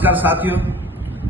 નમસ્કાર સાથીઓ,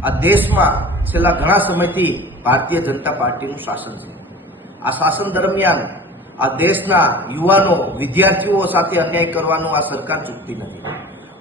આ દેશમાં છેલ્લા ઘણા સમયથી ભારતીય જનતા પાર્ટીનું શાસન છે। આ શાસન દરમિયાન આ દેશના યુવાનો વિદ્યાર્થીઓ સાથે અન્યાય કરવાનું આ સરકાર ચૂકતી નથી।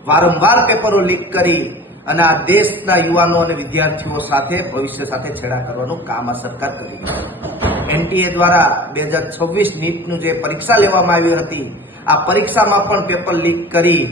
વારંવાર પેપરો લીક કરી અને આ દેશના યુવાનો અને વિદ્યાર્થીઓ સાથે ભવિષ્ય સાથે છેડા કરવાનું કામ આ સરકાર કરી રહી છે। એનટીએ દ્વારા 2026 નીટનું જે પરીક્ષા લેવામાં આવી હતી, આ પરીક્ષામાં પણ પેપર લીક કરી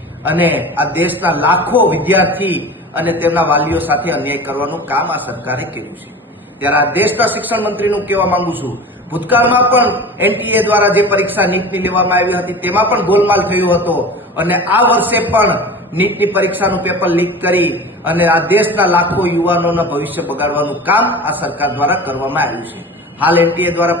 અને આ દેશના લાખો વિદ્યાર્થી અને તેમના વાલીઓ સાથે અન્યાય કરવાનું કામ આ સરકારે કર્યું છે। ત્યારે આ દેશના શિક્ષણ મંત્રીનું કહેવા માંગુ છું, ભૂતકાળમાં પણ એનટીએ દ્વારા જે પરીક્ષા નીટની લેવામાં આવી હતી તેમાં પણ ગોલમાલ થયો હતો અને આ વર્ષે પણ નીટની પરીક્ષાનું પેપર લીક કરી અને આ દેશના લાખો યુવાનોના ભવિષ્ય બગાડવાનું કામ આ સરકાર દ્વારા કરવામાં આવ્યું છે। હાલ એનટીએ દ્વારા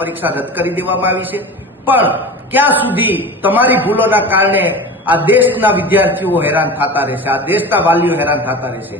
પરીક્ષા રદ કરી દેવામાં આવી છે, પણ ક્યાં સુધી તમારી ભૂલોના કારણે આ દેશના વિદ્યાર્થીઓ હેરાન થતા રહેશે, આ દેશના વાલીઓ હેરાન થતા રહેશે।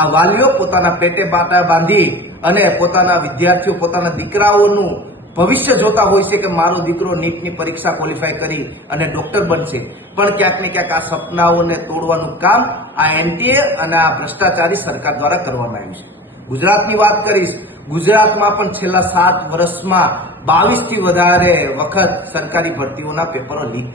આ વાલીઓ પોતાના પેટે બાટા બાંધી અને પોતાના વિદ્યાર્થીઓ, પોતાના દીકરાઓનું ભવિષ્ય જોતા હોય છે કે મારો દીકરો નીટની પરીક્ષા ક્વોલિફાય કરી અને ડોક્ટર બનશે, પણ ક્યાંક ને ક્યાંક આ સપનાઓને તોડવાનું કામ આ એનટીએ અને આ ભ્રષ્ટાચારી સરકાર દ્વારા કરવામાં આવ્યું છે। ગુજરાતની વાત કરીશ, ગુજરાતમાં પણ છેલ્લા 7 વર્ષમાં 22 થી વધારે વખત સરકારી ભરતીઓના પેપરો લીક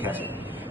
થયા છે।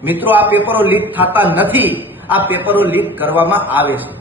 મિત્રો, આ પેપરો લીક થતા નથી, આ પેપરો લીક કરવામાં આવે છે।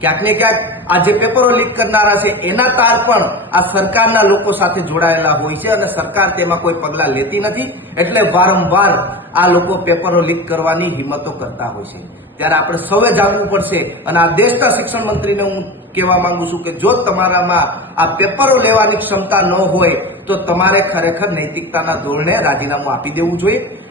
ક્યાંક ને ક્યાંક આ જે પેપરો લીક કરનારા છે એના તાર પણ આ સરકારના લોકો સાથે જોડાયેલા હોય છે અને સરકાર તેમાં કોઈ પગલાં લેતી નથી, એટલે વારંવાર આ લોકો પેપરો લીક કરવાની હિંમતો કરતા હોય છે। ત્યારે આપણે સૌએ જાગવું પડશે અને આ દેશના શિક્ષણ મંત્રીને હું કહેવા માંગુ છું કે જો તમારામાં આ પેપરો લેવાની ક્ષમતા ન હોય તો તમારે ખરેખર નૈતિકતાના ધોરણે રાજીનામું આપી દેવું જોઈએ,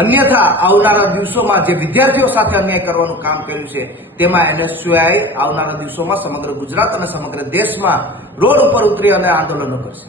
અન્યથા આવનારા દિવસોમાં જે વિદ્યાર્થીઓ સાથે અન્યાય કરવાનું કામ કર્યું છે તેમાં એનએસયુઆઈ આવનારા દિવસોમાં સમગ્ર ગુજરાત અને સમગ્ર દેશમાં રોડ ઉપર ઉતરી અને આંદોલનો કરશે।